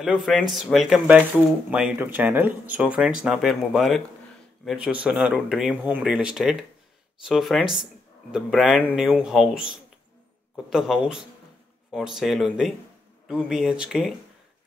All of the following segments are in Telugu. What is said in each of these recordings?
Hello friends, welcome back to my YouTube channel. So friends, నా పేరు ముబారక్. మీరు చూస్తున్నారు dream home real estate. So friends, the brand new house, కొత్త హౌస్ ఫర్ సేల్ ఉంది. 2 BHK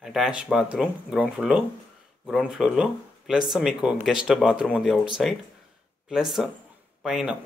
అటాచ్ బాత్రూమ్ గ్రౌండ్ ఫ్లోర్లో ప్లస్ మీకు గెస్ట్ బాత్రూమ్ ఉంది అవుట్ సైడ్, ప్లస్ పైన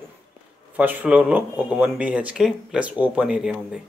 ఫస్ట్ ఫ్లోర్లో ఒక 1 BHK ప్లస్ ఓపెన్ ఏరియా ఉంది.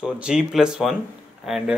సో G+1 అండ్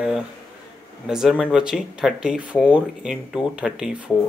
మెజర్మెంట్ వచ్చి 34x34.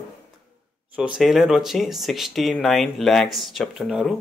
సో సేలర్ వచ్చి 69 lakhs చెప్తున్నారు.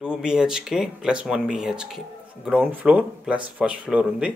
2 BHK plus 1 BHK ground floor plus first floor ఉంది.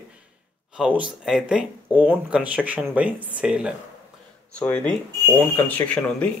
హౌస్ అయితే own construction by sailor. So ఇది ఓన్ కన్స్ట్రక్షన్ ఉంది,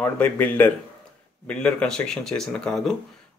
నాట్ బై బిల్డర్ కన్స్ట్రక్షన్ చేసిన కాదు,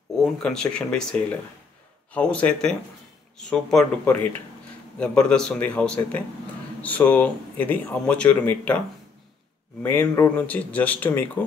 own construction by sailor. House అయితే సూపర్ డూపర్ హిట్, జబర్దస్త్ ఉంది హౌస్ అయితే. సో ఇది అమ్మచూరు మిట్ట, మెయిన్ రోడ్ నుంచి జస్ట్ మీకు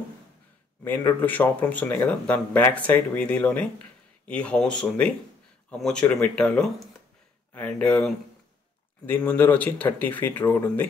మెయిన్ రోడ్లో షాప్ రూమ్స్ ఉన్నాయి కదా, దాని బ్యాక్ సైడ్ వీధిలోనే ఈ హౌస్ ఉంది అమ్మచూరు మిట్టాలో. అండ్ దీని ముందర వచ్చి 30 feet రోడ్ ఉంది.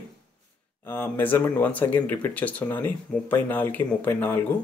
మెజర్మెంట్ వన్స్ అగైన్ రిపీట్ చేస్తున్నాను, 34x34.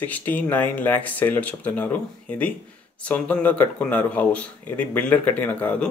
69 lakhs సేలర్ చెప్తున్నారు. ఇది సొంతంగా కట్టుకున్నారు హౌస్, ఇది బిల్డర్ కట్టిన కాదు.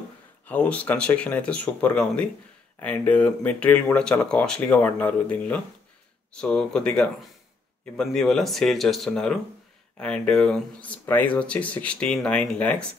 హౌస్ కన్స్ట్రక్షన్ అయితే సూపర్గా ఉంది అండ్ మెటీరియల్ కూడా చాలా కాస్ట్లీగా వాడినారు దీనిలో. సో కొద్దిగా ఇబ్బంది వల్ల సేల్ చేస్తున్నారు. అండ్ ప్రైస్ వచ్చి 69 lakhs.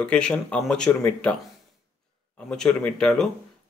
లొకేషన్ అమ్మచూరు మిట్టాలో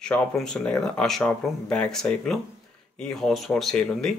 షాప్ రూమ్స్ ఉన్నాయి కదా, ఆ షాప్ రూమ్ బ్యాక్ సైడ్లో ఈ హౌస్ ఫర్ సేల్ ఉంది.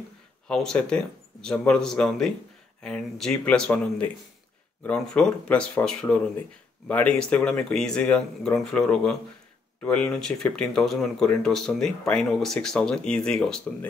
హౌస్ అయితే జబర్దస్త్గా ఉంది అండ్ G+1 ఉంది, ground floor plus first floor ఉంది. బాడీకి ఇస్తే కూడా మీకు ఈజీగా గ్రౌండ్ ఫ్లోర్ ఒక 12 నుంచి 15,000 మనకు రెంట్ వస్తుంది, పైన ఒక 6,000 ఈజీగా వస్తుంది.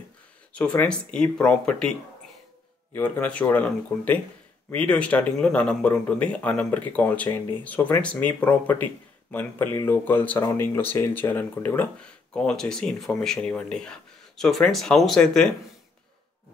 సో ఫ్రెండ్స్, ఈ ప్రాపర్టీ ఎవరికైనా చూడాలనుకుంటే వీడియో స్టార్టింగ్లో నా నంబర్ ఉంటుంది, ఆ నెంబర్కి కాల్ చేయండి. సో ఫ్రెండ్స్, మీ ప్రాపర్టీ మన్పల్లి లోకల్ సరౌండింగ్లో సేల్ చేయాలనుకుంటే కూడా కాల్ చేసి ఇన్ఫర్మేషన్ ఇవ్వండి. సో ఫ్రెండ్స్, హౌస్ అయితే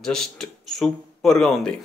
జస్ట్ సూపర్గా ఉంది.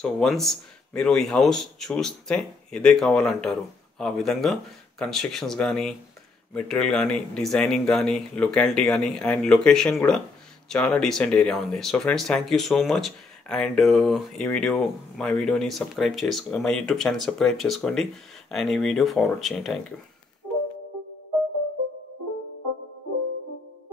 సో వన్స్ మీరు ఈ హౌస్ చూస్తే ఇదే కావాలంటారు. ఆ విధంగా కన్స్ట్రక్షన్స్ కానీ, మెటీరియల్ కానీ, డిజైనింగ్ కానీ, లొకాలిటీ కానీ అండ్ లొకేషన్ కూడా చాలా డీసెంట్ ఏరియా ఉంది. So friends, thank you so much. And మా వీడియోని మా యూట్యూబ్ ఛానల్ సబ్స్క్రైబ్ చేసుకోండి అండ్ ఈ వీడియో ఫార్వర్డ్ చేయండి. Thank you.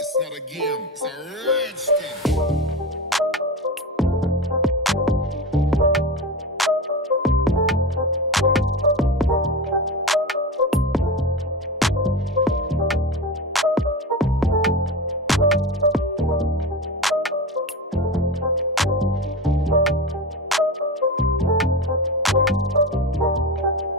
It's not a game, it's a rich thing.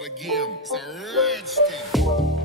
not a game, it's a rich thing.